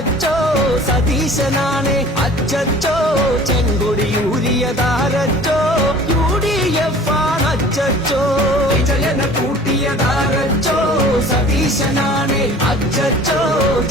അച്ചോ സതീശനാണ് അച്ചോ ചെങ്കൊടിയൂരിയതാരച്ചോ UDF ആണ് അച്ചോ വിജയന കൂട്ടിയതാരച്ചോ സതീശനാണ് അച്ചോ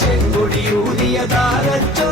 ചെങ്കൊടിയൂരിയതാരച്ചോ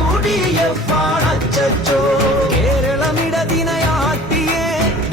UDF ആണ് അച്ചോ കേരളമിടതിനയാട്ടിയേ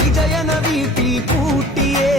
വിജയന വീട്ടിൽ കൂട്ടിയേ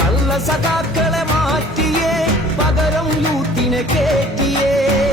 കള്ള സഖാക്കളെ മാറ്റിയേ പകരം യൂത്തിനെ കേറ്റിയേ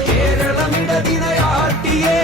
കേരളമിടതിനയാട്ടിയേ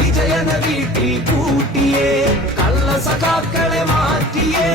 വിജയന വീട്ടിൽ കൂട്ടിയേ കള്ള സഖാക്കളെ മാറ്റിയേ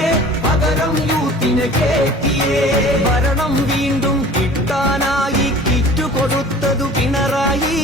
പകരം യൂത്തിനെ കേറ്റിയേ ഭരണം വീണ്ടും കിട്ടാനായി കിറ്റു കൊടുത്തതു പിണറായി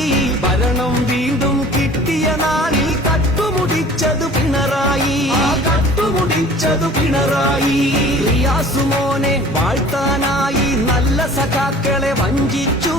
ഭരണം വീണ്ടും കിട്ടിയ നാളിൽ കട്ടുമുടിച്ചതു പിണറായി കട്ടുമുടിച്ചതു പിണറായി റിയാസുമോനെ വാഴ്ത്താനായി നല്ല സഖാക്കളെ വഞ്ചിച്ചു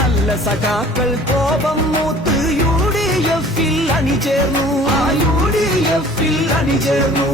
നല്ല സഖാക്കൾ കോപം മൂത്ത് UDF-ൽ അണിചേർന്നു UDF-ൽ അണിചേർന്നു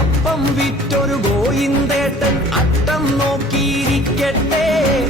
അപ്പം വിറ്റൊരു ഗോയിന്തേട്ടൻ അട്ടം നോക്കിയിരിക്കട്ടെ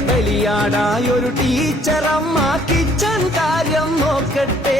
ബലിയാടായൊരു ടീച്ചറമ്മ കിച്ചൺ കാര്യം നോക്കട്ടെ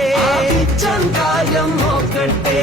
കിച്ചൺ കാര്യം നോക്കട്ടെ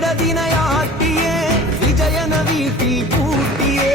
കേരളമിടതിനയാട്ടിയേ വിജയന വീട്ടിൽ കൂട്ടിയേ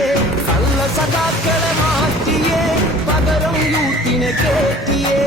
കള്ള സഖാക്കളെ മാറ്റിയേ പകരം യൂത്തിനെ കേറ്റിയേ